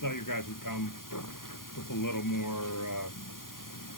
thought your guys would come with a little more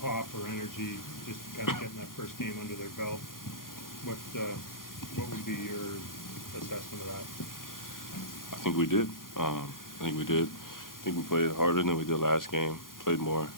pop or energy, just kind of getting that first game under their belt. What would be your assessment of that? I think we did. I think we played harder than we did last game. Played more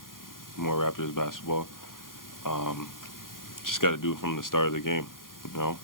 Raptors basketball. Just got to do it from the start of the game. You know,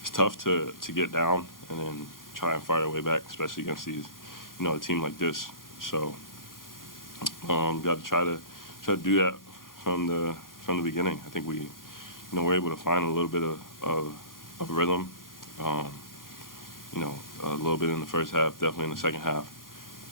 it's tough to get down and then try and fight our way back, especially against these, a team like this. So, got to try to do that from the beginning. I think we, we're able to find a little bit of rhythm. A little bit in the first half, definitely in the second half,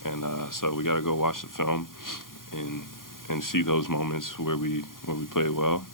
and so we got to go watch the film and see those moments where we played well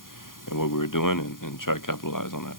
and what we were doing and try to capitalize on that.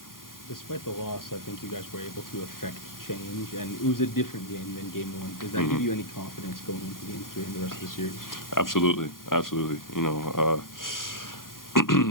Despite the loss, I think you guys were able to affect change, and it was a different game than Game 1. Does that give you any confidence going into Game 3 and the rest of the series? Absolutely.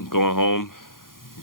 Going home,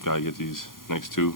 gotta get these next two.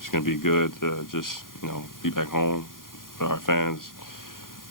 It's gonna be good to just be back home with our fans,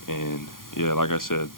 and yeah, like I said,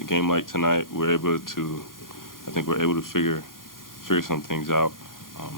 a game like tonight, I think we're able to figure some things out.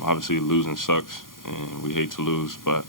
Obviously, losing sucks, and we hate to lose, but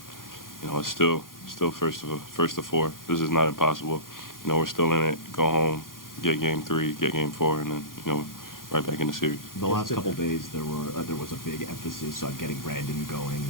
it's still first to four. This is not impossible. We're still in it. Go home, get Game 3, get Game 4, and then right back in the series. The last couple days, there was a big emphasis on getting Brandon going.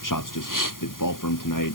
Shots just didn't fall for him tonight.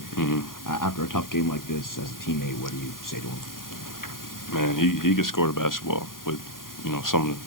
After a tough game like this, as a teammate, what do you say to him? Man, he can score the basketball with some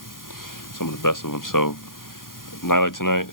of the best of them. So, a night like tonight,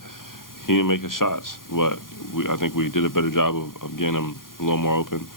he didn't make his shots, but I think we did a better job of getting him a little more open.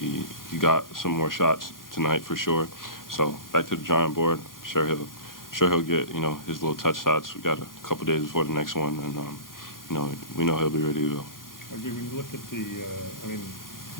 He got some more shots tonight for sure. So back to the drawing board. Sure he'll get his little touch shots. We got a couple days before the next one, and we know he'll be ready to go. Okay, when you look at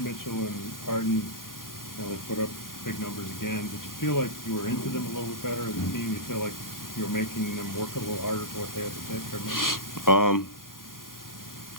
Mitchell and Harden, they put up big numbers again. Did you feel like you were into them a little bit better as a team? You feel like you're making them work a little harder for what they had to take from you?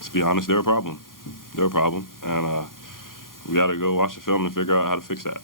To be honest, they're a problem. And we got to go watch the film and figure out how to fix that.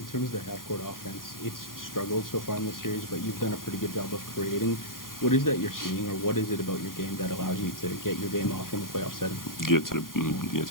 In terms of the half-court offense, it's struggled so far in the series, but you've done a pretty good job of creating. What is that you're seeing, or what is it about your game that allows you to get your game off in the playoff setting? Get to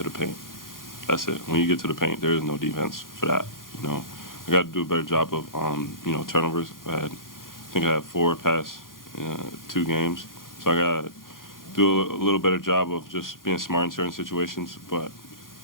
the paint. That's it. When you get to the paint, there is no defense for that. I got to do a better job of turnovers. I think I had 4 past 2 games, so I got to do a little better job of just being smart in certain situations. But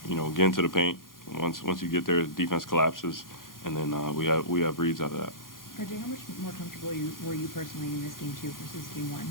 getting to the paint, once you get there, the defense collapses, and then we have reads out of that. RJ, how much more comfortable were you personally in this Game 2 versus Game 1?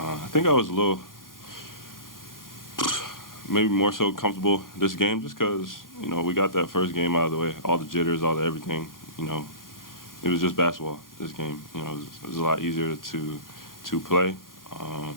I think I was a little, maybe more so comfortable this game, just because we got that first game out of the way, all the jitters, all the everything. It was just basketball this game. It was a lot easier to play. And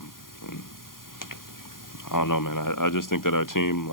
I don't know, man. I just think that our team,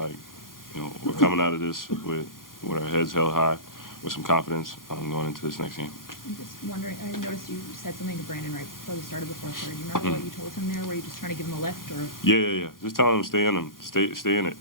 we're coming out of this with our heads held high, with some confidence going into this next game. I'm just wondering, I noticed you said something to Brandon right before the start of the fourth quarter. Do you remember what you told him there? Were you just trying to give him a lift, or? Yeah. Just telling him stay in him, stay in it.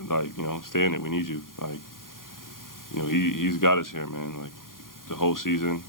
Stay in it. We need you. He's got us here, man. The whole season,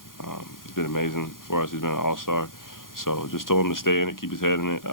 it's been amazing for us. He's been an all-star. So just told him to stay in it, keep his head in it.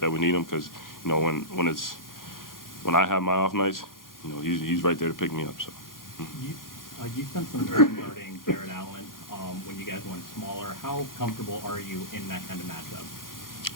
That we need him, because when I have my off nights, he's right there to pick me up. So. You spent some time guarding Barrett Allen when you guys went smaller. How comfortable are you in that kind of matchup?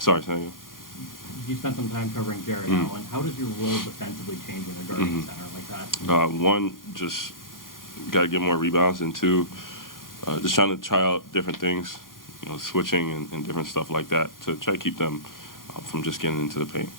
Sorry, Samuel. You spent some time covering Barrett Allen. How does your role defensively change when you're guarding a center like that? One, just got to get more rebounds, and 2, just trying to try out different things, switching and different stuff like that to try to keep them from just getting into the paint.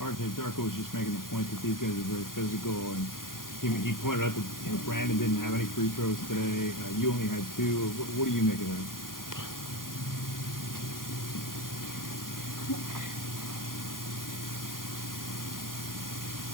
RJ, Darko was just making the point that these guys are very physical, and he pointed out that Brandon didn't have any free throws today. You only had 2. What do you make of that?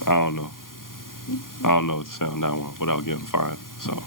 I don't know what to say on that one without getting fired. So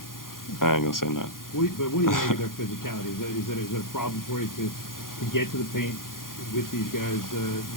I ain't gonna say nothing. What do you make of their physicality? Is it a problem for you to get to the paint with these guys?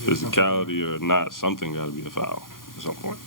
Physicality or not, something got to be a foul at some point.